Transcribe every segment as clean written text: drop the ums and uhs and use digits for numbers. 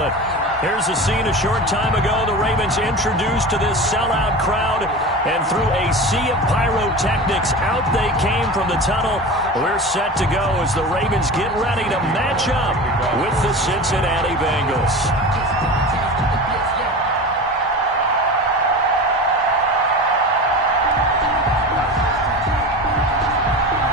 gentlemen. Here's a scene a short time ago. The Ravens introduced to this sellout crowd, and through a sea of pyrotechnics, out they came from the tunnel. We're set to go as the Ravens get ready to match up with the Cincinnati Bengals.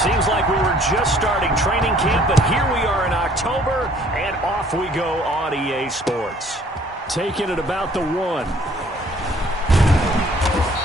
Seems like we were just starting training camp, but here we are in October, and off we go on EA Sports. Taking it about the 1.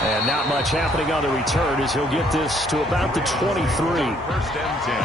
And not much happening on the return as he'll get this to about the 23. First and 10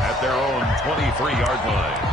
at their own 23-yard line.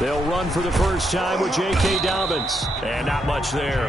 They'll run for the first time with J.K. Dobbins. And not much there.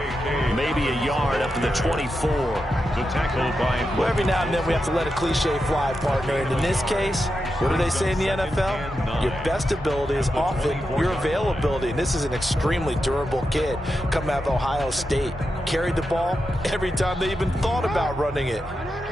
Maybe a yard up to the 24. The tackle by... Well, every now and then we have to let a cliche fly, partner. And in this case, what do they say in the NFL? Your best ability is often your availability. And this is an extremely durable kid coming out of Ohio State. Carried the ball every time they even thought about running it.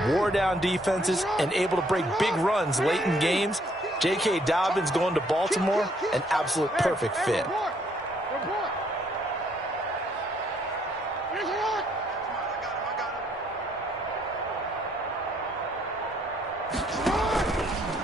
Wore down defenses and able to break big runs late in games. J.K. Dobbins going to Baltimore, an absolute perfect fit.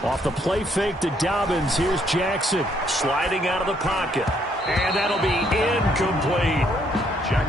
Off the play fake to Dobbins, here's Jackson. Sliding out of the pocket. And that'll be incomplete.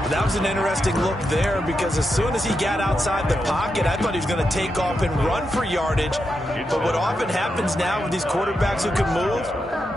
That was an interesting look there because as soon as he got outside the pocket, I thought he was going to take off and run for yardage. But what often happens now with these quarterbacks who can move,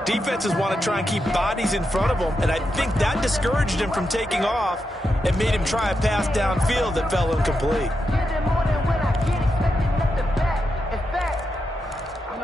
defenses want to try and keep bodies in front of them. And I think that discouraged him from taking off and made him try a pass downfield that fell incomplete.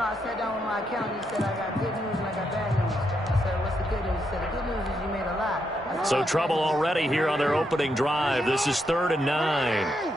I sat down with my accountant. He said, I got good news and I got bad news. I said, what's the good news? He said, the good news is you made a lot. So trouble already here on their opening drive. This is 3rd and 9.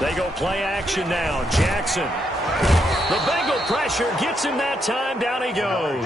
They go play action now. Jackson. The Bengal pressure gets him that time. Down he goes.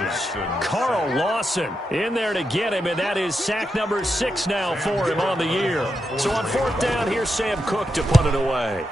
Carl Lawson in there to get him, and that is sack number 6 now for him on the year. So on 4th down, here's Sam Cook to punt it away.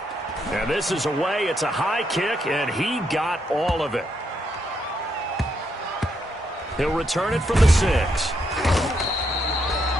And this is away. It's a high kick, and he got all of it. He'll return it from the 6.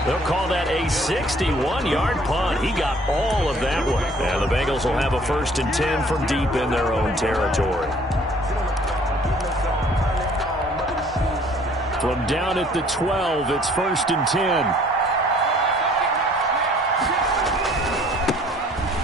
They'll call that a 61-yard punt. He got all of that one. And the Bengals will have a 1st and 10 from deep in their own territory. From down at the 12, it's 1st and 10.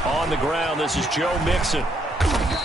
On the ground, this is Joe Mixon.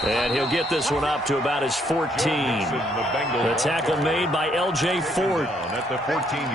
And he'll get this one up to about his 14. The tackle made by L.J. Ford.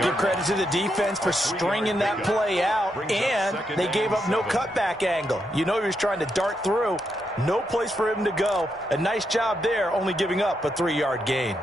Give credit to the defense for stringing that play out, and they gave up no cutback angle. You know he was trying to dart through. No place for him to go. A nice job there, only giving up a 3-yard gain.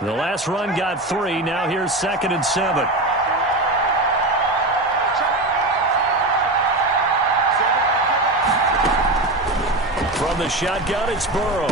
The last run got 3. Now here's 2nd and 7. From the shotgun, it's Burrow.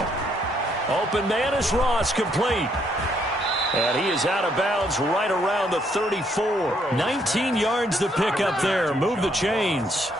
Open man is Ross, complete. And he is out of bounds right around the 34. 19 yards to pick up there. Move the chains.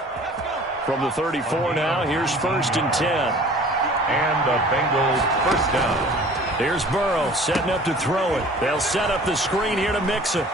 From the 34 now, here's 1st and 10. And the Bengals first down. Here's Burrow setting up to throw it. They'll set up the screen here to mix it.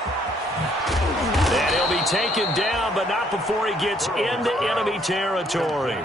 And he'll be taken down, but not before he gets into enemy territory.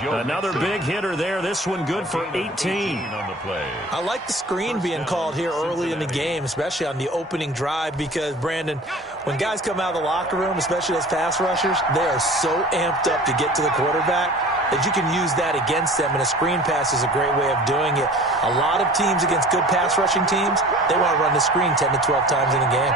Another big hitter there. This one good for 18 on the play. I like the screen being called here early in the game, especially on the opening drive, because, Brandon, when guys come out of the locker room, especially as pass rushers, they are so amped up to get to the quarterback that you can use that against them, and a screen pass is a great way of doing it. A lot of teams against good pass rushing teams, they want to run the screen 10 to 12 times in a game.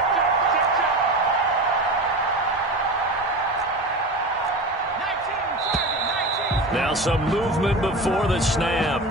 Now some movement before the snap.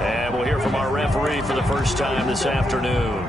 And we'll hear from our referee for the first time this afternoon.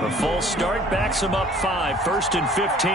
The full start backs him up 5. 1st and 15.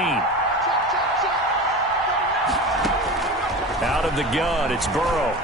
Out of the gun, it's Burrow.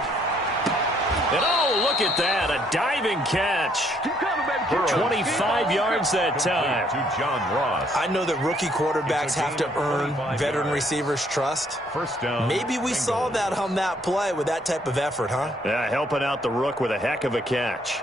And oh, look at that, a diving catch. 25 yards that time. To John Ross. I know that rookie quarterbacks have to earn veteran receivers' trust. First down. Maybe we saw that on that play with that type of effort, huh? Yeah, helping out the rook with a heck of a catch.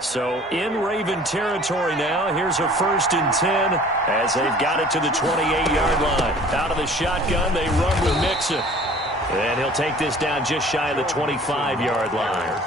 So in Raven territory now. Here's a 1st and 10 as they've got it to the 28-yard line. Out of the shotgun, they run with Mixon. And he'll take this down just shy of the 25-yard line.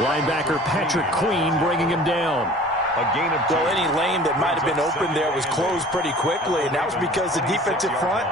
Linebacker Patrick Queen bringing him down. A gain of 2. Well, any lane that might have been open there was closed pretty quickly, and that was because the defensive front,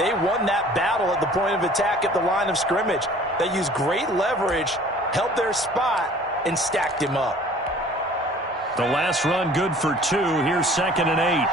they won that battle at the point of attack at the line of scrimmage. They used great leverage, held their spot, and stacked him up. The last run good for 2. Here's 2nd and 8.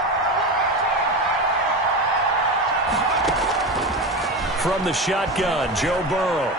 From the shotgun, Joe Burrow.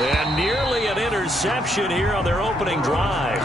And nearly an interception here on their opening drive.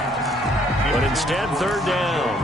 But instead, 3rd down.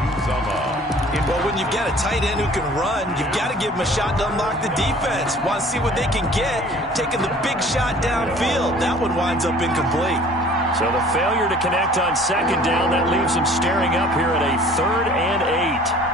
Well, when you've got a tight end who can run, you've got to give him a shot to unlock the defense. Want to see what they can get, taking the big shot downfield. That one winds up incomplete. So the failure to connect on 2nd down, that leaves him staring up here at a 3rd and 8.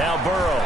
Now Burrow.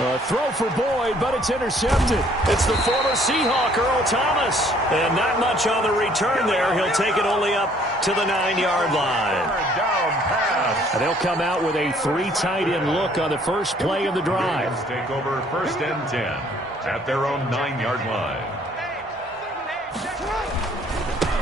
A throw for Boyd, but it's intercepted. It's the former Seahawk, Earl Thomas. And not much on the return there. He'll take it only up to the 9-yard line. And they'll come out with a 3 tight end look on the first play of the drive. Take over 1st and 10 at their own 9-yard line.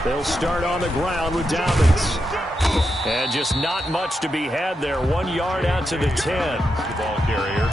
They'll start on the ground with Dobbins. And just not much to be had there. 1 yard out to the 10. The ball carrier.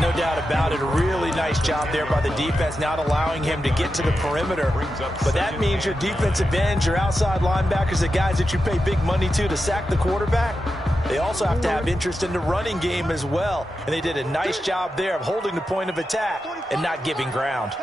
No doubt about it. A really nice job there by the defense, not allowing him to get to the perimeter. But that means your defensive ends, your outside linebackers, the guys that you pay big money to sack the quarterback, they also have to have interest in the running game as well. And they did a nice job there of holding the point of attack and not giving ground.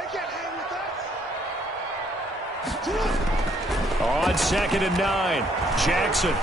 On 2nd and 9, Jackson.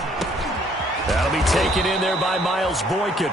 That'll be taken in there by Miles Boykin.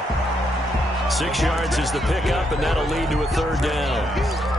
6 yards is the pickup, and that'll lead to a 3rd down.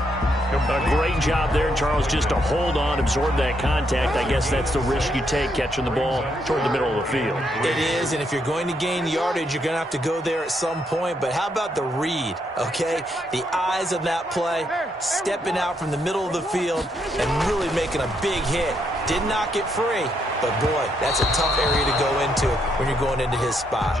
A great job there, Charles, just to hold on, absorb that contact. I guess that's the risk you take catching the ball toward the middle of the field. It is, and if you're going to gain yardage, you're going to have to go there at some point. But how about the read, okay? The eyes of that play, stepping out from the middle of the field and really making a big hit. Did not get free, but boy, that's a tough area to go into when you're going into his spot.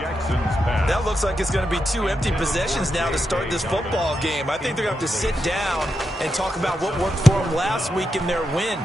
That looks like it's going to be 2 empty possessions now to start this football game. I think they're going to have to sit down and talk about what worked for them last week in their win.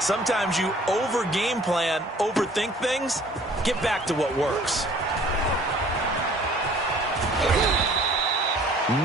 Sometimes you over-game plan, overthink things. Get back to what works.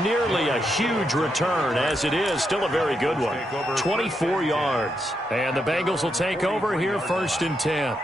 Nearly a huge return, as it is. Still a very good one. 24 yards. And the Bengals will take over here 1st and 10.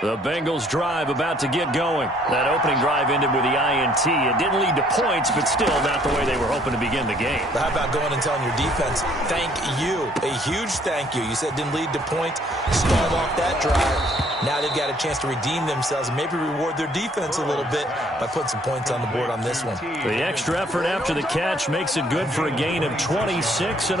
The Bengals drive about to get going. That opening drive ended with the INT. It didn't lead to points, but still not the way they were hoping to begin the game. How about going and telling your defense, thank you, a huge thank you. You said didn't lead to points, stalled off that drive. Now they've got a chance to redeem themselves and maybe reward their defense a little bit by putting some points on the board on this one. The extra effort after the catch makes it good for a gain of 26 and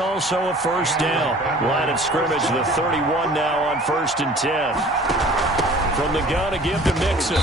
also a first down. Line of scrimmage, the 31 now on 1st and 10. From the gun, a give to Mixon.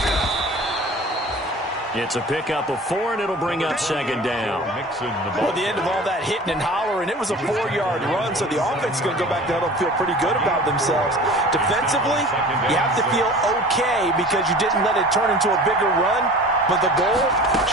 It's a pickup of 4, and it'll bring up 2nd down. Well, at the end of all that hitting and hollering, it was a 4-yard run, so the offense is going to go back down and feel pretty good about themselves. Defensively, you have to feel okay because you didn't let it turn into a bigger run, but the goal,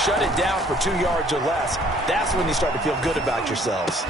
shut it down for 2 yards or less. That's when you start to feel good about yourselves.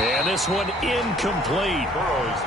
And this one incomplete.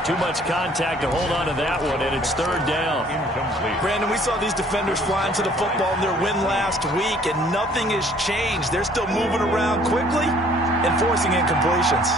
Too much contact to hold on to that one, and it's 3rd down. Brandon, we saw these defenders flying to the football in their win last week, and nothing has changed. They're still moving around quickly and forcing incompletions.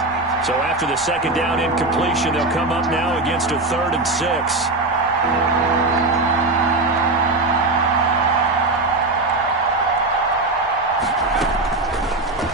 So after the 2nd down incompletion, they'll come up now against a 3rd and 6.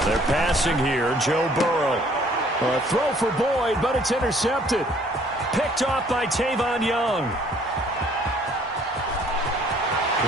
They're passing here. Joe Burrow. A throw for Boyd, but it's intercepted. Picked off by Tavon Young.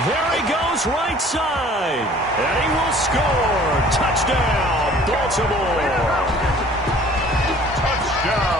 There he goes, right side. And he will score. Touchdown, Baltimore.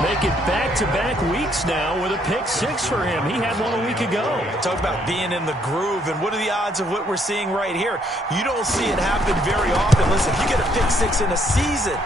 Make it back-to-back weeks now with a pick-6 for him. He had one a week ago. Talk about being in the groove, and what are the odds of what we're seeing right here? You don't see it happen very often. Listen, if you get a pick-6 in a season,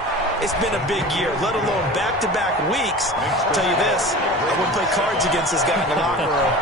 it's been a big year, let alone back-to-back weeks. I'll tell you this, I wouldn't play cards against this guy in the locker room.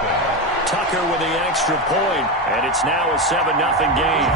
Tucker with the extra point, and it's now a 7-0 game.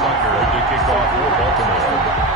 Tucker to kick off for Baltimore.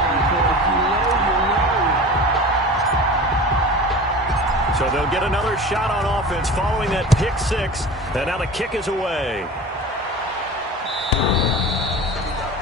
So they'll get another shot on offense following that pick-6, and now the kick is away.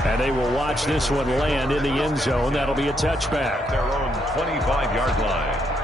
And they will watch this one land in the end zone. That'll be a touchback. Their own 25-yard line.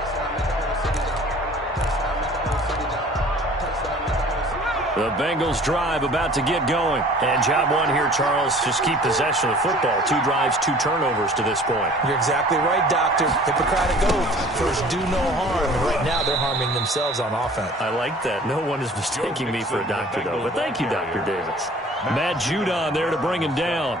The Bengals drive about to get going. And job one here, Charles, just keep possession of the football. 2 drives, 2 turnovers to this point. You're exactly right, Doctor. Hippocratic oath. First, do no harm. And right now, they're harming themselves on offense. I like that. No one is mistaking me for a doctor, though. But thank you, Dr. Davis. Matt Judon there to bring him down.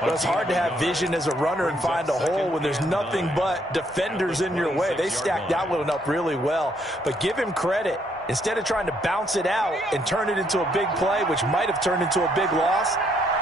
Well, it's hard to have vision as a runner and find a hole when there's nothing but defenders in your way. They stacked that one up really well. But give him credit. Instead of trying to bounce it out and turn it into a big play, which might have turned into a big loss,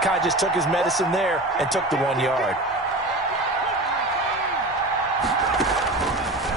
kind of just took his medicine there and took the 1 yard.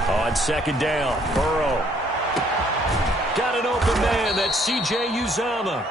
On 2nd down, Burrow. Got an open man. That's C.J. Uzomah.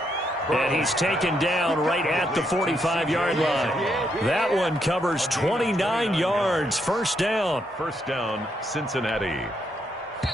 And he's taken down right at the 45-yard line. That one covers 29 yards. First down. First down, Cincinnati.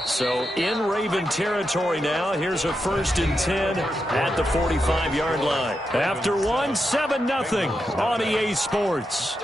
So in Raven territory now. Here's a 1st and 10 at the 45-yard line. After 1, 7-0 on EA Sports.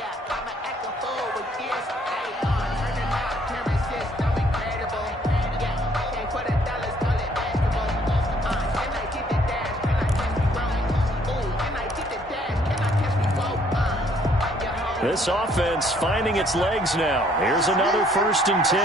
This offense finding its legs now. Here's another 1st and 10.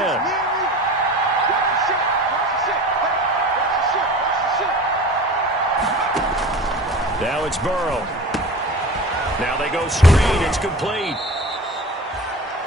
Now it's Burrow. Now they go screen. It's complete.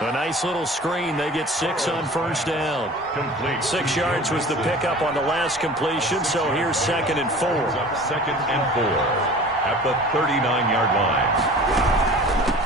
A nice little screen. They get 6 on 1st down. Complete. 6 yards was the pickup on the last completion, so here's 2nd and 4. 2nd and 4 at the 39-yard line.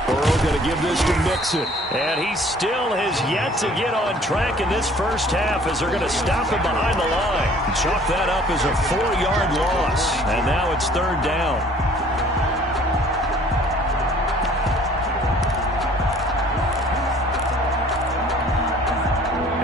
Burrow going to give this to Mixon. And he still has yet to get on track in this first half as they're going to stop him behind the line. Chalk that up as a 4-yard loss. And now it's 3rd down.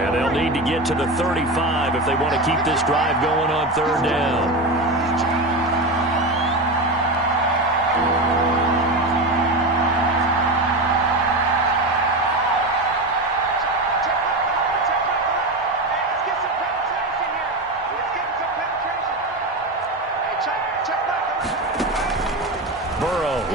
And they'll need to get to the 35 if they want to keep this drive going on 3rd down.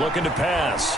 looking to pass.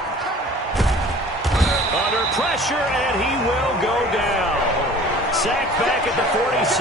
Under pressure, and he will go down. Sacked back at the 46.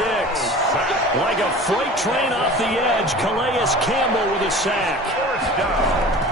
Like a freight train off the edge, Calais Campbell with a sack. First down.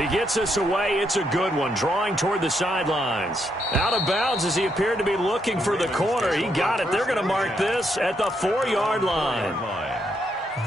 He gets us away. It's a good one, drawing toward the sidelines. Out of bounds as he appeared to be looking for the corner. He got it. They're going to mark this at the 4-yard line.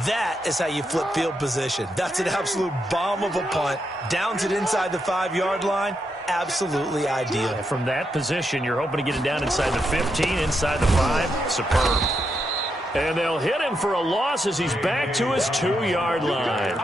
That is how you flip field position. That's an absolute bomb of a punt. Downs it inside the 5-yard line. Absolutely ideal. From that position, you're hoping to get it down inside the 15, inside the 5. Superb. And they'll hit him for a loss as he's back to his 2-yard line.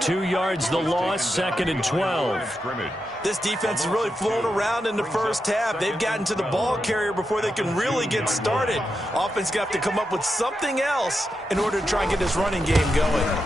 2 yards the loss, 2nd and 12. This defense is really flown around in the first half. They've gotten to the ball carrier before they can really get started. Offense going to have to come up with something else in order to try and get this running game going.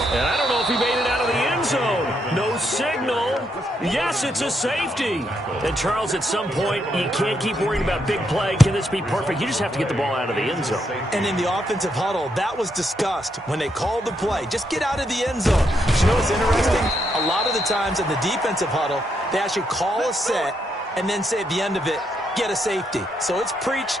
And I don't know if he made it out of the end zone. No signal. Yes, it's a safety. And, Charles, at some point, you can't keep worrying about big play. Can this be perfect? You just have to get the ball out of the end zone. And in the offensive huddle, that was discussed when they called the play. Just get out of the end zone. But you know what's interesting? A lot of the times in the defensive huddle, they actually call a set and then say at the end of it, get a safety. So it's preached,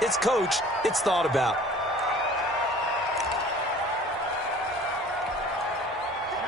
it's coached, it's thought about.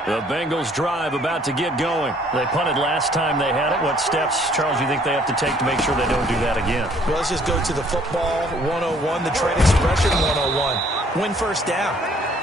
The Bengals drive about to get going. They punted last time they had it. What steps, Charles, you think they have to take to make sure they don't do that again? Well, let's just go to the football 101, the trade expression 101. Win first down.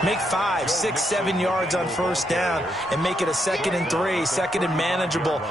Make 5, 6, 7 yards on first down and make it a 2nd and 3, 2nd and manageable.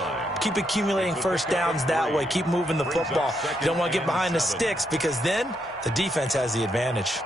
Keep accumulating first downs that way. Keep moving the football. You don't want to get behind the sticks because then the defense has the advantage.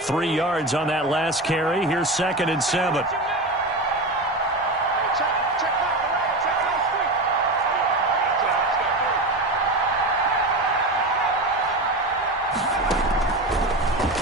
3 yards on that last carry. Here's 2nd and 7.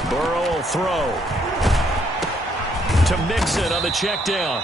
Burrow will throw to Mixon on the check down.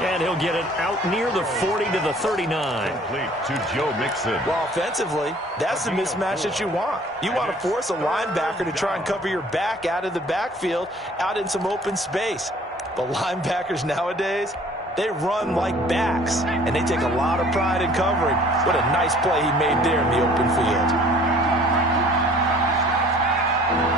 And he'll get it out near the 40 to the 39. Complete to Joe Mixon. Well, offensively, that's the mismatch that you want. You want to force a linebacker to try and cover your back out of the backfield, out in some open space. But linebackers nowadays, they run like backs, and they take a lot of pride in covering. What a nice play he made there in the open field.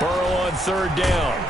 Burrow on 3rd down.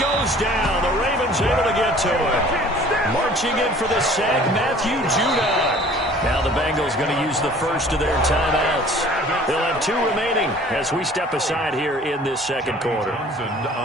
Goes down. The Ravens able to get to it. Marching in for the sack, Matthew Judon. Now the Bengals going to use the first of their timeouts. They'll have 2 remaining as we step aside here in this 2nd quarter.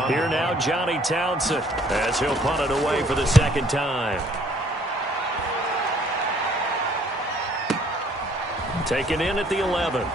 Here now, Johnny Townsend as he'll punt it away for the 2nd time. Taken in at the 11.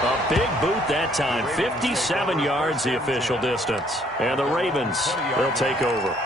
A big boot that time. 57 yards the official distance. And the Ravens, they'll take over.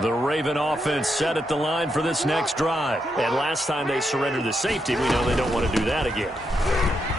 The Raven offense set at the line for this next drive. And last time they surrendered the safety, we know they don't want to do that again.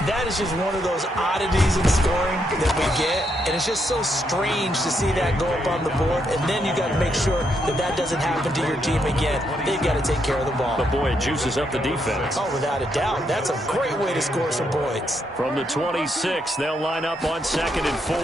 That is just one of those oddities in scoring that we get, and it's just so strange to see that go up on the board, and then you got to make sure that that doesn't happen to your team again. They've got to take care of the ball. But, boy, it juices up the defense. Oh, without a doubt. That's a great way to score some points. From the 26, they'll line up on 2nd and 4.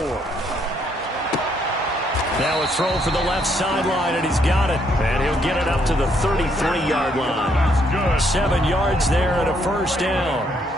Now a throw for the left sideline, and he's got it. And he'll get it up to the 33-yard line. 7 yards there and a first down.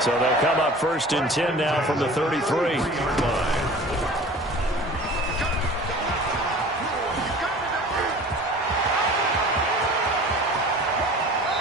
So they'll come up 1st and 10 now from the 33.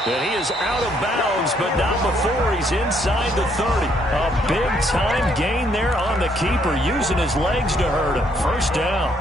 And he is out of bounds, but not before he's inside the 30. A big-time gain there on the keeper, using his legs to hurt him. First down.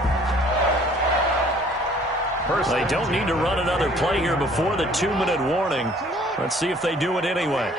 They don't need to run another play here before the 2-minute warning. Let's see if they do it anyway.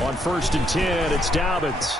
On 1st and 10, it's Dobbins.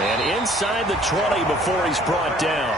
And inside the 20 before he's brought down.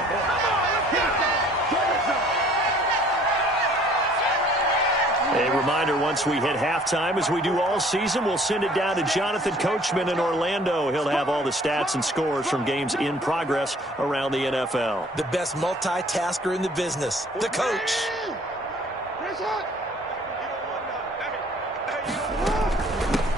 A A reminder, once we hit halftime, as we do all season, we'll send it down to Jonathan Coachman in Orlando. He'll have all the stats and scores from games in progress around the NFL. The best multitasker in the business, the coach.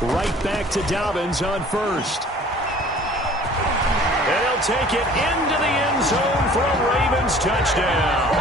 Right back to Dobbins on first. And he'll take it into the end zone for a Ravens touchdown.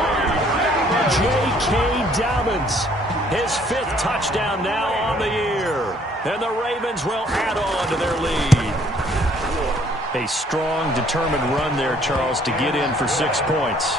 J.K. Dobbins, his 5th touchdown now on the year. And the Ravens will add on to their lead. A strong, determined run there, Charles, to get in for 6 points.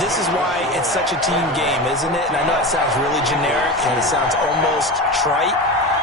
This is why it's such a team game, isn't it? And I know it sounds really generic and it sounds almost trite,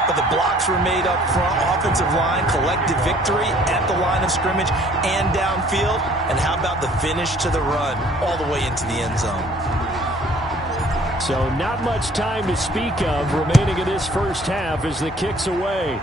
but the blocks were made up front, offensive line, collective victory at the line of scrimmage and downfield. And how about the finish to the run all the way into the end zone? So not much time to speak of remaining in this first half as the kick's away.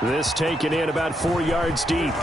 This taken in about 4 yards deep.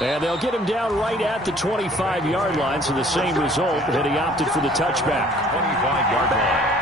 And they'll get him down right at the 25-yard line, so the same result, that he opted for the touchback. 25-yard line.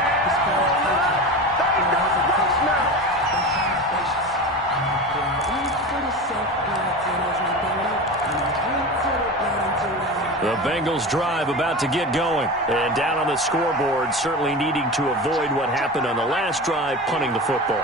The Bengals drive about to get going. And down on the scoreboard, certainly needing to avoid what happened on the last drive, punting the football.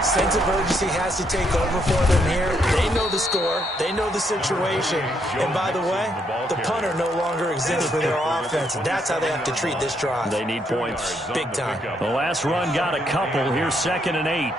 Sense of urgency has to take over for them here. They know the score. They know the situation. And by the way, the punter no longer exists for their offense. That's how they have to treat this drive. They need points. Big time. The last run got a couple. Here's 2nd and 8.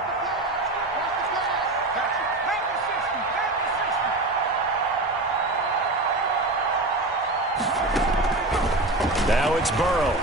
Now it's Burrow.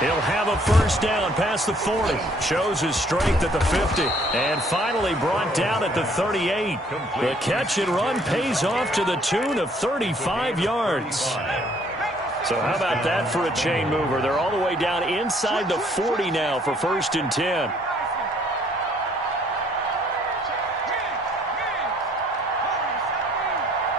He'll have a first down past the 40. Shows his strength at the 50. And finally brought down at the 38. The catch and run pays off to the tune of 35 yards. So how about that for a chain mover? They're all the way down inside the 40 now for 1st and 10.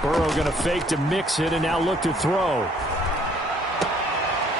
Burrow going to fake to mix it and now look to throw.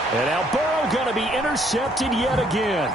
And now Burrow going to be intercepted yet again.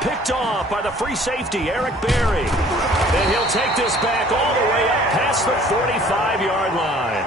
Picked off by the free safety, Eric Berry. And he'll take this back all the way up past the 45-yard line.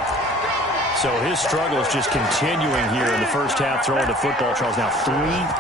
So his struggle is just continuing here in the first half, throwing the football, Charles. Now 3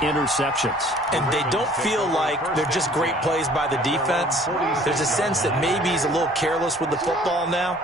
interceptions. And they don't feel like they're just great plays by the defense. There's a sense that maybe he's a little careless with the football now.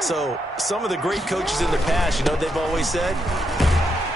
So some of the great coaches in the past, you know what they've always said?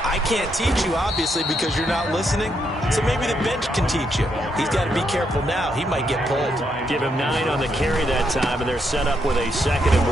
I can't teach you, obviously, because you're not listening. So maybe the bench can teach you. He's got to be careful now. He might get pulled. Give him 9 on the carry that time, and they're set up with a 2nd and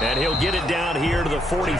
1. And he'll get it down here to the 43.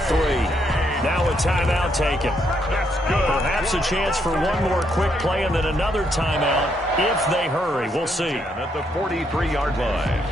Now a timeout taken. That's good. Perhaps a chance for one more quick play and then another timeout if they hurry. We'll see. At the 43-yard line.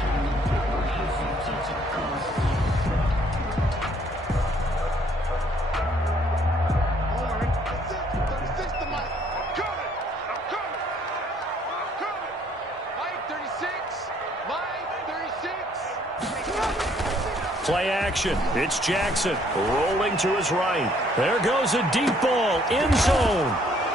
Play action. It's Jackson rolling to his right. There goes a deep ball, end zone.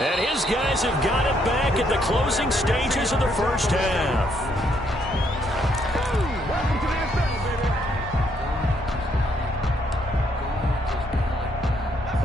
And his guys have got it back at the closing stages of the first half.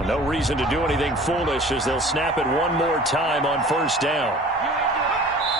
No reason to do anything foolish as they'll snap it one more time on first down.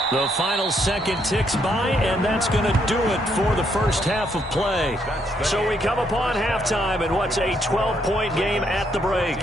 The final second ticks by, and that's going to do it for the first half of play. So we come upon halftime in what's a 12-point game at the break.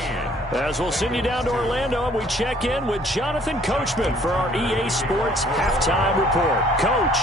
As we'll send you down to Orlando, and we check in with Jonathan Coachman for our EA Sports Halftime Report. Coach,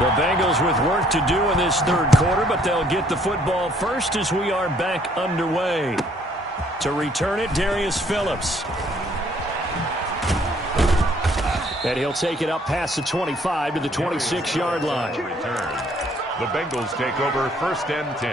the Bengals with work to do in this third quarter, but they'll get the football first as we are back underway. To return it, Darius Phillips. And he'll take it up past the 25 to the 26-yard line. The Bengals take over 1st and 10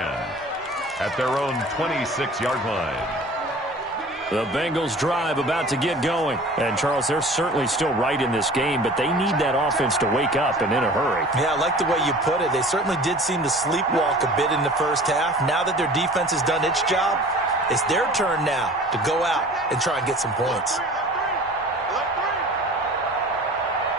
at their own 26-yard line. The Bengals drive about to get going. And, Charles, they're certainly still right in this game, but they need that offense to wake up and in a hurry. Yeah, I like the way you put it. They certainly did seem to sleepwalk a bit in the first half. Now that their defense has done its job, it's their turn now to go out and try and get some points.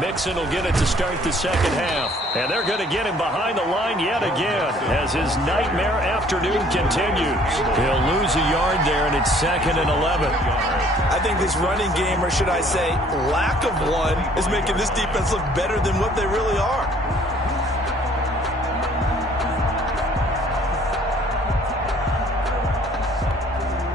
Mixon will get it to start the second half. And they're going to get him behind the line yet again as his nightmare afternoon continues. He'll lose a yard there, and it's 2nd and 11. I think this running game, or should I say lack of one, is making this defense look better than what they really are.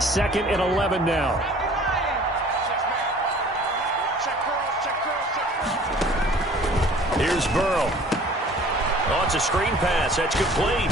Second and 11 now. Here's Burrow. Oh, it's a screen pass. That's complete.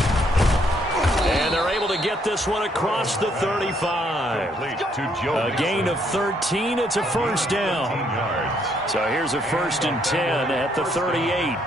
And they're able to get this one across the 35. A gain of 13. It's a first down. So here's a 1st and 10 at the 38.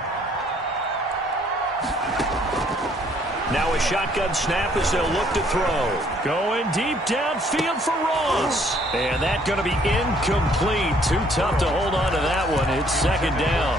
Now a shotgun snap as they'll look to throw. Going deep downfield for Ross. And that's going to be incomplete. Too tough to hold on to that one. It's 2nd down.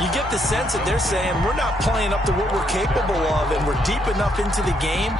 You get the sense that they're saying we're not playing up to what we're capable of, and we're deep enough into the game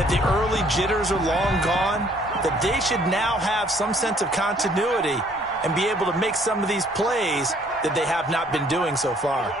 that the early jitters are long gone, that they should now have some sense of continuity and be able to make some of these plays that they have not been doing so far.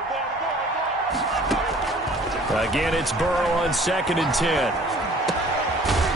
Again, it's Burrow on 2nd and 10.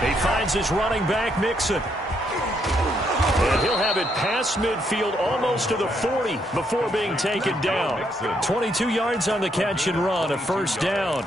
He finds his running back, Mixon. And he'll have it past midfield almost to the 40 before being taken down. 22 yards on the catch and run, a first down.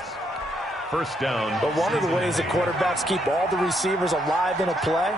First down. But one of the ways that quarterbacks keep all the receivers alive in a play,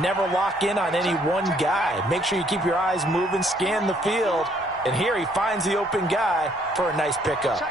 never lock in on any one guy. Make sure you keep your eyes moving, scan the field. And here he finds the open guy for a nice pickup.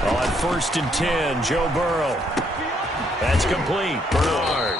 On 1st and 10, Joe Burrow. That's complete. Bernard.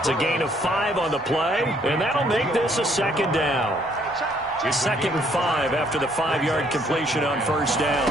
It's a gain of 5 on the play, and that'll make this a 2nd down. 2nd and 5 after the 5-yard completion on first down.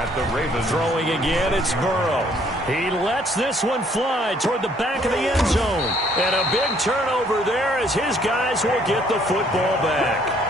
At the Ravens. Throwing again, it's Burrow. He lets this one fly toward the back of the end zone. And a big turnover there as his guys will get the football back.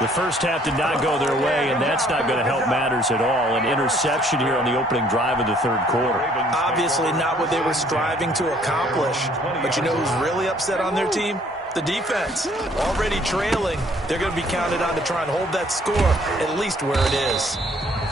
The first half did not go their way, and that's not going to help matters at all. An interception here on the opening drive of the third quarter. Obviously not what they were striving to accomplish. But you know who's really upset on their team? The defense. Already trailing. They're going to be counted on to try and hold that score at least where it is.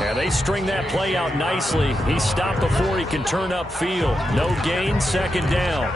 Yeah, they string that play out nicely. He stopped before he can turn upfield. No gain, 2nd down.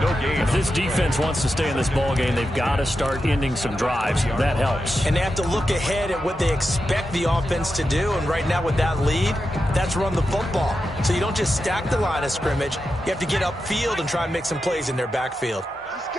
No gain. If this defense wants to stay in this ball game, they've got to start ending some drives. That helps. And they have to look ahead at what they expect the offense to do. And right now with that lead, that's run the football. So you don't just stack the line of scrimmage. You have to get upfield and try and make some plays in their backfield.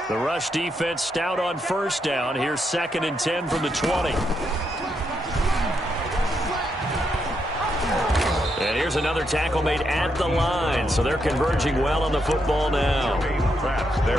The rush defense stout on first down. Here's 2nd and 10 from the 20. And here's another tackle made at the line. So they're converging well on the football now.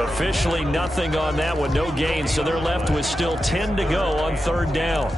Officially nothing on that one. No gain. So they're left with still 10 to go on 3rd down.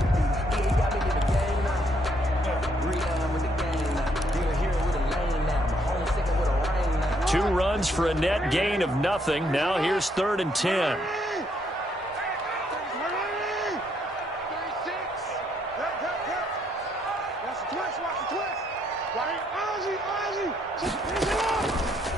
Two runs for a net gain of nothing. Now here's 3rd and 10.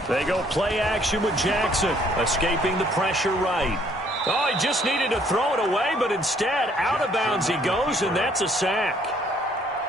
They go play action with Jackson, escaping the pressure right. Oh, he just needed to throw it away, but instead, out of bounds he goes, and that's a sack.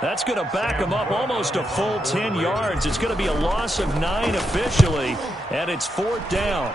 That's going to back him up almost a full 10 yards. It's going to be a loss of 9 officially, and it's 4th down.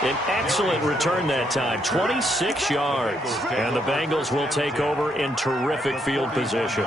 An excellent return that time, 26 yards. And the Bengals will take over in terrific field position.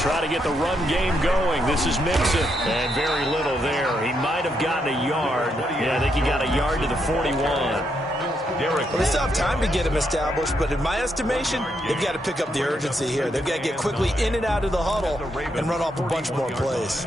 Try to get the run game going. This is Mixon. And very little there. He might have gotten a yard. Yeah, I think he got a yard to the 41. Well, they still have time to get him established, but in my estimation, they've got to pick up the urgency here. They've got to get quickly in and out of the huddle and run off a bunch more plays.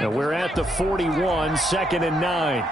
And we're at the 41, 2nd and 9.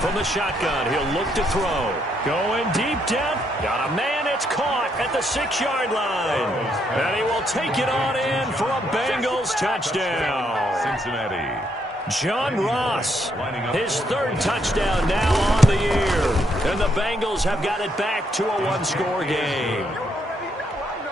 From the shotgun, he'll look to throw. Going deep down. Got a man. It's caught at the 6-yard line. And he will take it on in for a Bengals touchdown. Cincinnati. John Ross, his 3rd touchdown now on the year. And the Bengals have got it back to a 1-score game.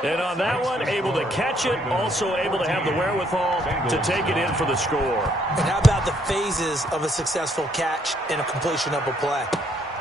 And on that one, able to catch it, also able to have the wherewithal to take it in for the score. And how about the phases of a successful catch and a completion of a play?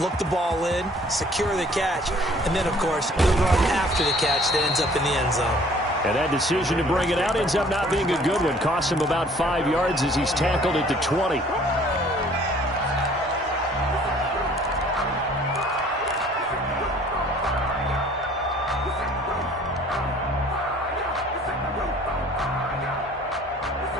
Look the ball in, secure the catch, and then, of course, the run after the catch that ends up in the end zone. And that decision to bring it out ends up not being a good one. Costs him about 5 yards as he's tackled at the 20.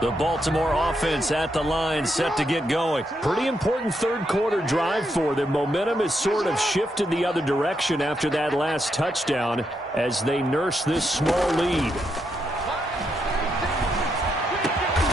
The Baltimore offense at the line, set to get going. Pretty important 3rd quarter drive for them. Momentum has sort of shifted the other direction after that last touchdown as they nurse this small lead.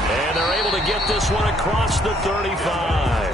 And they're able to get this one across the 35.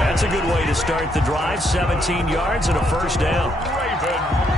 That's a good way to start the drive. 17 yards and a 1st down.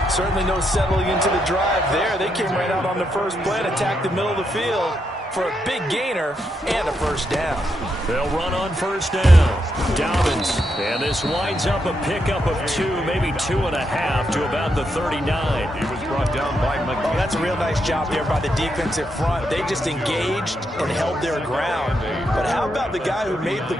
Certainly no settling into the drive there. They came right out on the first play and attacked the middle of the field for a big gainer and a 1st down. They'll run on 1st down. Dobbins. And this winds up a pickup of 2, maybe 2.5 to about the 39. He was brought down by McGee. Oh, that's a real nice job there by the defensive front. They just engaged and held their ground. But how about the guy who made the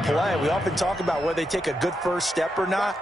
play? We often talk about whether they take a good first step or not.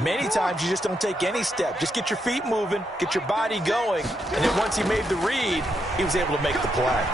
Many times you just don't take any step. Just get your feet moving, get your body going, and then once he made the read, he was able to make the play.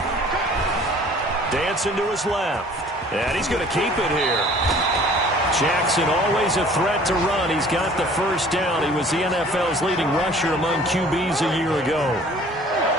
Dancing to his left. And he's going to keep it here. Jackson always a threat to run. He's got the 1st down. He was the NFL's leading rusher among QBs a year ago.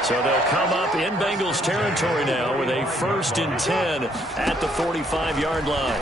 So they'll come up in Bengals territory now with a 1st and 10 at the 45-yard line.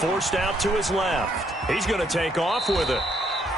Forced out to his left. He's going to take off with it.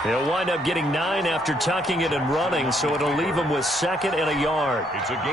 He'll wind up getting 9 after tucking it and running, so it'll leave him with 2nd and a yard.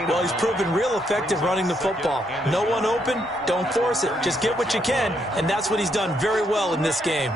Well, he's proven real effective running the football. No one open, don't force it. Just get what you can, and that's what he's done very well in this game.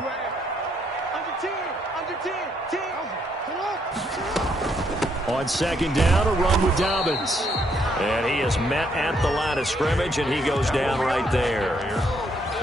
On 2nd down, a run with Dobbins. And he is met at the line of scrimmage, and he goes down right there.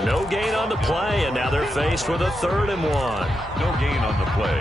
No gain on the play, and now they're faced with a 3rd and 1. No gain on the play.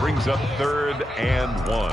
Brings up 3rd and 1.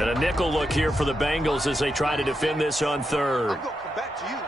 And a nickel look here for the Bengals as they try to defend this on 3rd. I'm going to come back to you.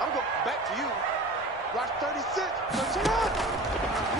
I'm going to come back to you. Watch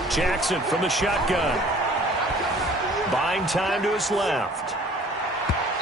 36. Jackson from the shotgun. Buying time to his left.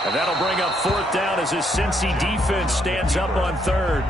And that'll bring up 4th down as his Cincy defense stands up on 3rd.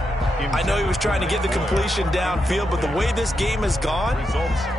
I know he was trying to get the completion downfield, but the way this game has gone,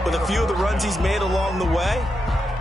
with a few of the runs he's made along the way,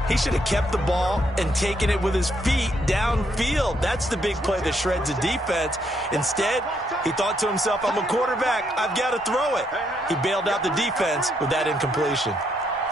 he should have kept the ball and taken it with his feet downfield. That's the big play that shreds the defense. Instead, he thought to himself, I'm a quarterback. I've got to throw it. He bailed out the defense with that incompletion.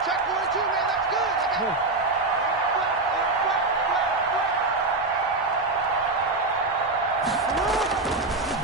Check 1 and 2, man. That's good.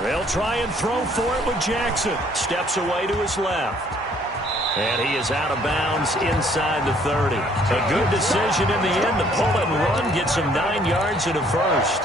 They'll try and throw for it with Jackson. Steps away to his left. And he is out of bounds inside the 30. A good decision in the end to pull it and run. Gets him 9 yards and a 1st.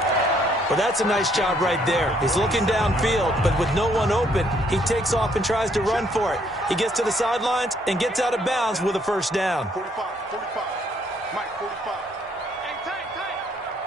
Well, that's a nice job right there. He's looking downfield, but with no one open, he takes off and tries to run for it. He gets to the sidelines and gets out of bounds with a 1st down. 45. Mike, 45. Hey, tight.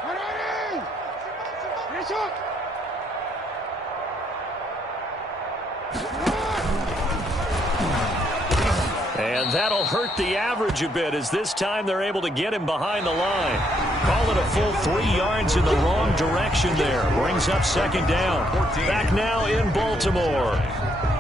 Ready? Finish up. And that'll hurt the average a bit as this time they're able to get him behind the line. Call it a full 3 yards in the wrong direction there. Brings up 2nd down. Back now in Baltimore.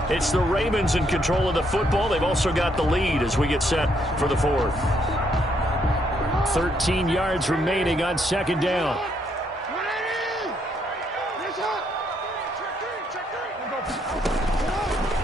It's the Ravens in control of the football. They've also got the lead as we get set for the 4th. 13 yards remaining on 2nd down.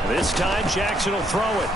This time, Jackson will throw it.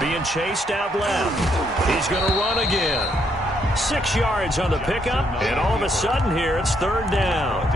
Being chased out left. He's going to run again. 6 yards on the pickup, and all of a sudden here, it's third down.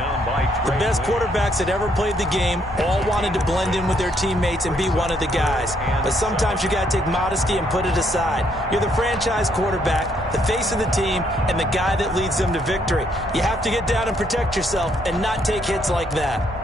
The best quarterbacks that ever played the game all wanted to blend in with their teammates and be one of the guys. But sometimes you got to take modesty and put it aside. You're the franchise quarterback, the face of the team, and the guy that leads them to victory. You have to get down and protect yourself and not take hits like that.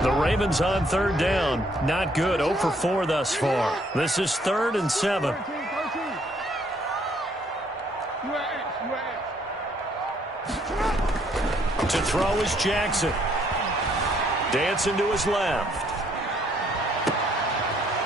The Ravens on third down. Not good. 0 for 4 thus far. This is 3rd and 7. To throw is Jackson. Dancing to his left.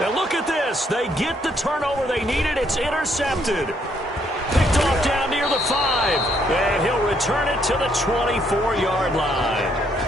And look at this. They get the turnover they needed. It's intercepted. Picked off down near the 5. And he'll return it to the 24-yard line.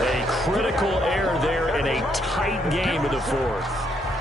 A critical error there in a tight game in the 4th.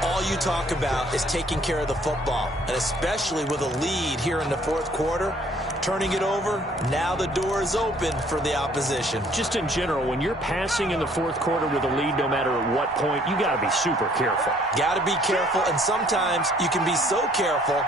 All you talk about is taking care of the football, and especially with a lead here in the 4th quarter, turning it over, now the door is open for the opposition. Just in general, when you're passing in the 4th quarter with a lead, no matter at what point, you got to be super careful. Got to be careful, and sometimes you can be so careful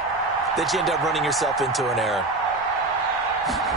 that you end up running yourself into an error.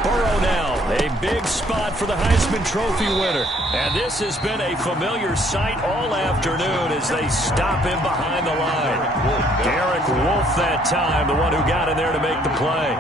Burrow now, a big spot for the Heisman Trophy winner. And this has been a familiar sight all afternoon as they stop him behind the line. Derek Wolfe that time, the one who got in there to make the play.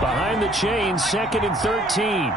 Behind the chains, 2nd and 13.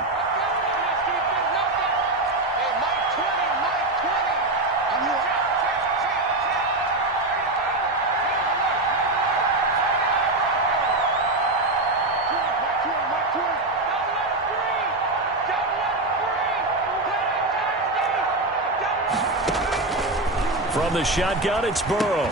From the shotgun, it's Burrow.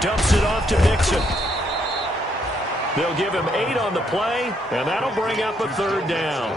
Dumps it off to Mixon. They'll give him 8 on the play, and that'll bring up a 3rd down.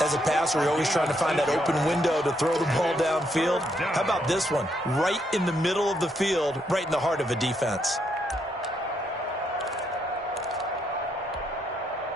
As a passer, you're always trying to find that open window to throw the ball downfield. How about this one? Right in the middle of the field, right in the heart of a defense.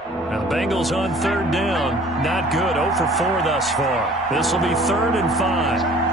Now the Bengals on 3rd down. Not good. 0 for 4 thus far. This will be 3rd and 5.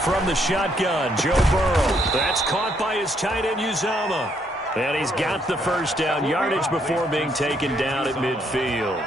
From the shotgun, Joe Burrow. That's caught by his tight end, Uzomah. And he's got the first down yardage before being taken down at midfield.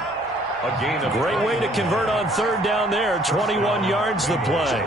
Great way to convert on 3rd down there. 21 yards the play.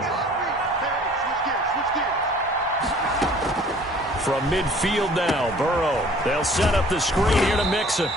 From midfield now, Burrow. They'll set up the screen here to Mixon.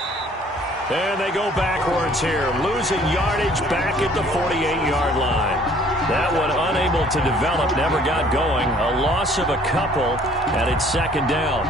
And they go backwards here, losing yardage back at the 48-yard line. That one unable to develop, never got going. A loss of a couple, and it's 2nd down.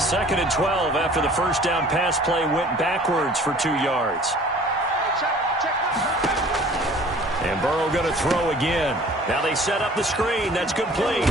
2nd and 12 after the first down pass play went backwards for 2 yards. And Burrow going to throw again. Now they set up the screen. That's complete.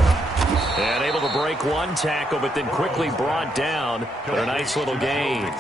And able to break one tackle, but then quickly brought down for a nice little gain.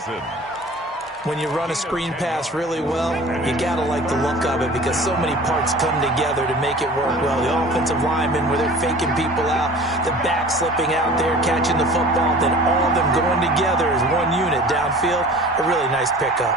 When you run a screen pass really well, you got to like the look of it because so many parts come together to make it work well. The offensive linemen, where they're faking people out, the back slipping out there, catching the football, then all of them going together as one unit downfield. A really nice pickup.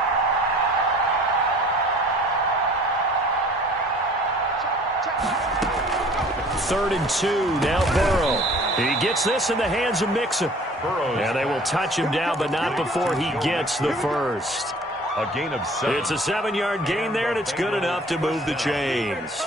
Third and 2, now Burrow. He gets this in the hands of Mixon. And they will touch him down, but not before he gets the first. A gain of 7. It's a 7-yard gain there, and it's good enough to move the chains.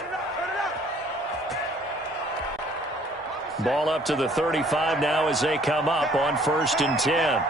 Ball up to the 35 now as they come up on 1st and 10.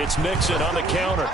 It's Mixon on the counter.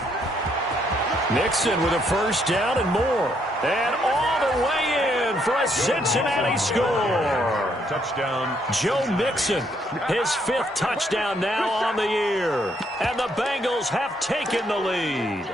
Mixon with a first down and more. And all the way in for a Cincinnati score. Touchdown. Joe Mixon, his 5th touchdown now on the year. And the Bengals have taken the lead.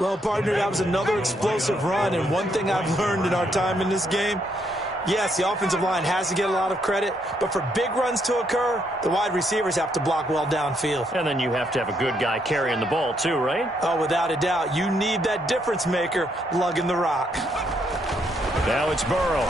Well, partner, that was another explosive run. And one thing I've learned in our time in this game, Yes, the offensive line has to get a lot of credit, but for big runs to occur, the wide receivers have to block well downfield. And then you have to have a good guy carrying the ball too, right? Oh, without a doubt. You need that difference maker lugging the rock. Now it's Burrow.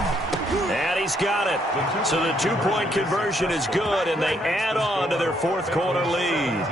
And he's got it. So the two-point conversion is good, and they add on to their fourth quarter lead.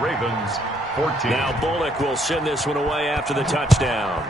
Ravens 14. Now Bullock will send this one away after the touchdown.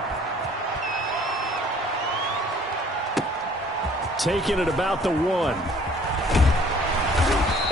Taking it about the 1.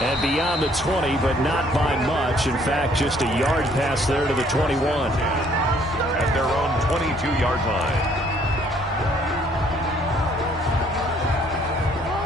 And beyond the 20, but not by much. In fact, just a yard pass there to the 21. At their own 22-yard line.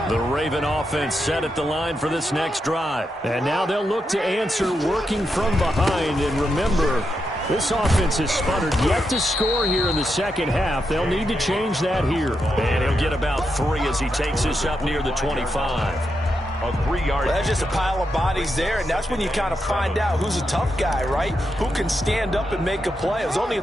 The Raven offense set at the line for this next drive. And now they'll look to answer working from behind. And remember, this offense has sputtered yet to score here in the second half. They'll need to change that here. And he'll get about 3 as he takes this up near the 25. A 3-yard. Well, that's just a pile of bodies there, and that's when you kind of find out who's a tough guy, right? Who can stand up and make a play. It was only a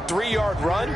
3-yard run,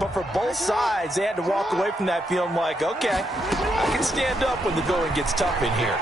but for both sides, they had to walk away from that feeling like, okay, I can stand up when the going gets tough in here.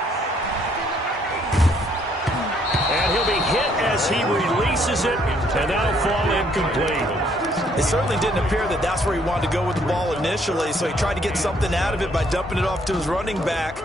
And he'll be hit as he releases it, and that'll fall incomplete. It certainly didn't appear that that's where he wanted to go with the ball initially, so he tried to get something out of it by dumping it off to his running back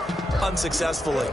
unsuccessfully.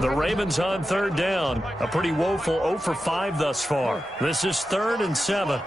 The Ravens on third down. A pretty woeful 0 for 5 thus far. This is 3rd and 7.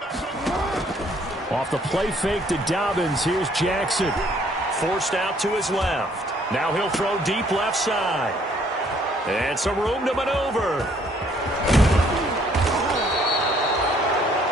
Off the play fake to Dobbins. Here's Jackson. Forced out to his left. Now he'll throw deep left side. And some room to maneuver.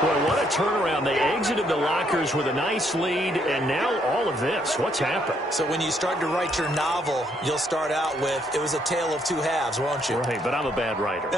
Boy, what a turnaround. They exited the lockers with a nice lead, and now all of this. What's happened? So when you start to write your novel, you'll start out with, it was a tale of two halves, won't you? Right, but I'm a bad writer.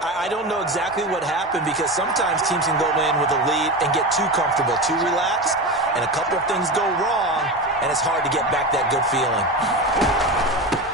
I don't know exactly what happened, because sometimes teams can go in with a lead and get too comfortable, too relaxed, and a couple of things go wrong, and it's hard to get back that good feeling.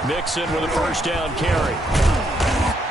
Mixon with a first down carry.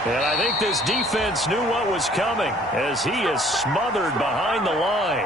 And I think this defense knew what was coming as he is smothered behind the line.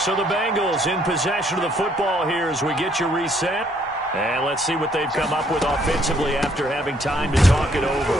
So the Bengals in possession of the football here as we get you reset. And let's see what they've come up with offensively after having time to talk it over.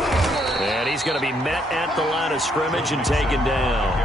And he's going to be met at the line of scrimmage and taken down.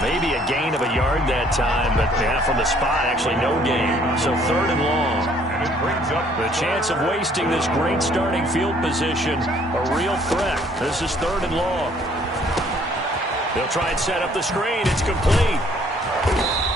Maybe a gain of a yard that time, but yeah, from the spot, actually no gain. So 3rd and long. The chance of wasting this great starting field position, a real threat. This is 3rd and long. They'll try and set up the screen. It's complete.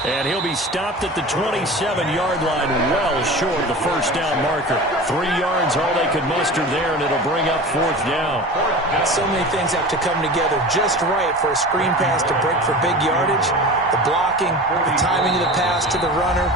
And he'll be stopped at the 27-yard line, well short of the first down marker. 3 yards, all they could muster there, and it'll bring up 4th down. So many things have to come together just right for a screen pass to break for big yardage. The blocking, the timing of the pass to the runner,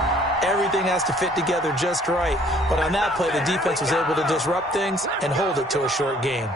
everything has to fit together just right. But on that play, the defense was able to disrupt things and hold it to a short gain.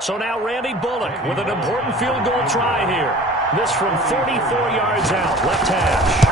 So now Randy Bullock with an important field goal try here. This from 44 yards out, left hash.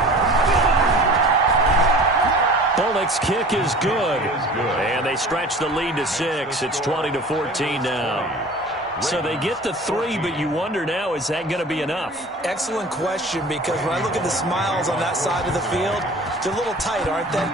Bullock's kick is good. And they stretch the lead to 6. It's 20-14 now. So they get the 3, but you wonder now, is that going to be enough? Excellent question, because when I look at the smiles on that side of the field, they're a little tight, aren't they?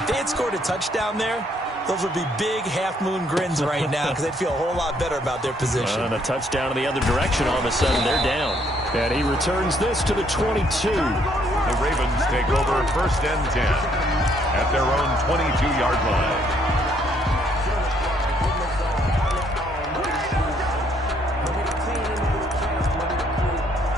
If they had scored a touchdown there, those would be big half-moon grins right now because they'd feel a whole lot better about their position. And a touchdown in the other direction, all of a sudden they're down. And he returns this to the 22. The Ravens take over 1st and 10 at their own 22-yard line.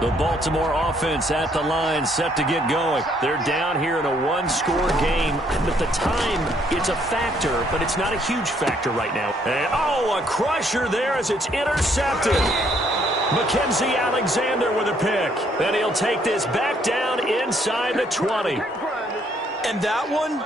The Baltimore offense at the line, set to get going. They're down here in a one-score game. At the time, it's a factor, but it's not a huge factor right now. And, oh, a crusher there as it's intercepted. Mackenzie Alexander with a pick. And he'll take this back down inside the 20. And that one,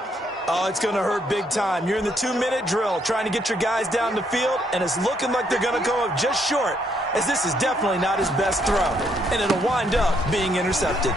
oh, it's going to hurt big time. You're in the 2-minute drill trying to get your guys down the field, and it's looking like they're going to go up just short, as this is definitely not his best throw, and it'll wind up being intercepted.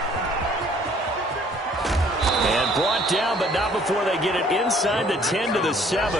And brought down, but not before they get it inside the 10 to the 7.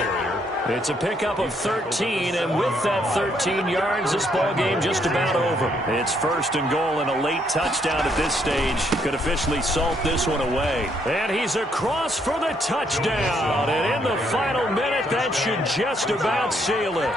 It's a pickup of 13, and with that 13 yards, this ball game just about over. It's 1st and goal, and a late touchdown at this stage could officially salt this one away. And he's across for the touchdown, and in the final minute, that should just about seal it.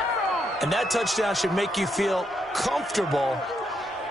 And that touchdown should make you feel comfortable,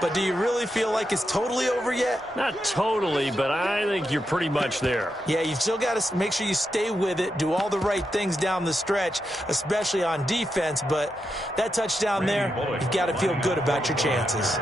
but do you really feel like it's totally over yet? Not totally, but I think you're pretty much there. Yeah, you've still got to make sure you stay with it, do all the right things down the stretch, especially on defense, but that touchdown there, you've got to feel good about your chances.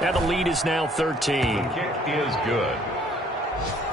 And the lead is now 13. The kick is good.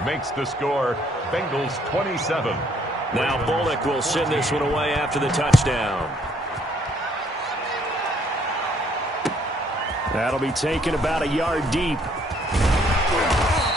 Makes the score Bengals 27. Now Bullock will send this one away after the touchdown. That'll be taken about a yard deep.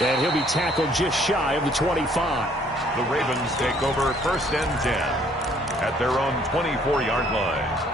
And he'll be tackled just shy of the 25. The Ravens take over 1st and 10 at their own 24-yard line.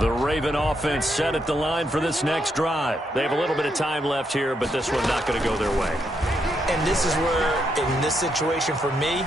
The Raven offense set at the line for this next drive. They have a little bit of time left here, but this one's not going to go their way. And this is where, in this situation for me,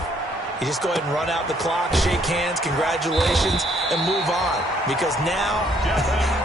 you just go ahead and run out the clock, shake hands, congratulations, and move on. Because now,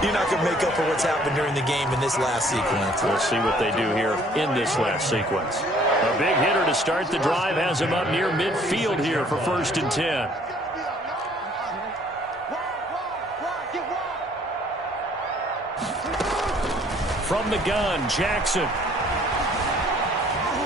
you're not going to make up for what's happened during the game in this last sequence. We'll see what they do here in this last sequence. A big hitter to start the drive has him up near midfield here for 1st and 10. From the gun, Jackson.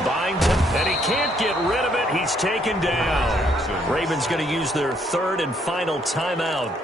Byington, and he can't get rid of it. He's taken down. Ravens going to use their 3rd and final timeout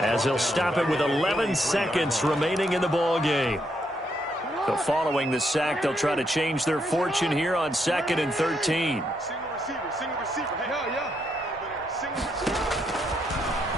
as they'll stop it with 11 seconds remaining in the ball game. So following the sack, they'll try to change their fortune here on 2nd and 13.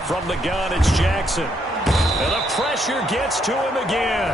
From the gun, it's Jackson. And the pressure gets to him again.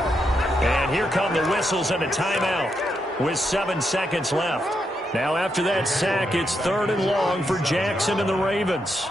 And here come the whistles and a timeout with 7 seconds left. Now after that sack, it's 3rd and long for Jackson and the Ravens.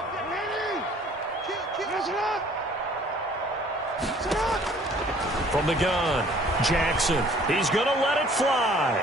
From the gun, Jackson. He's going to let it fly.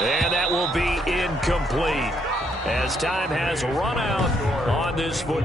And that will be incomplete as time has run out on this football.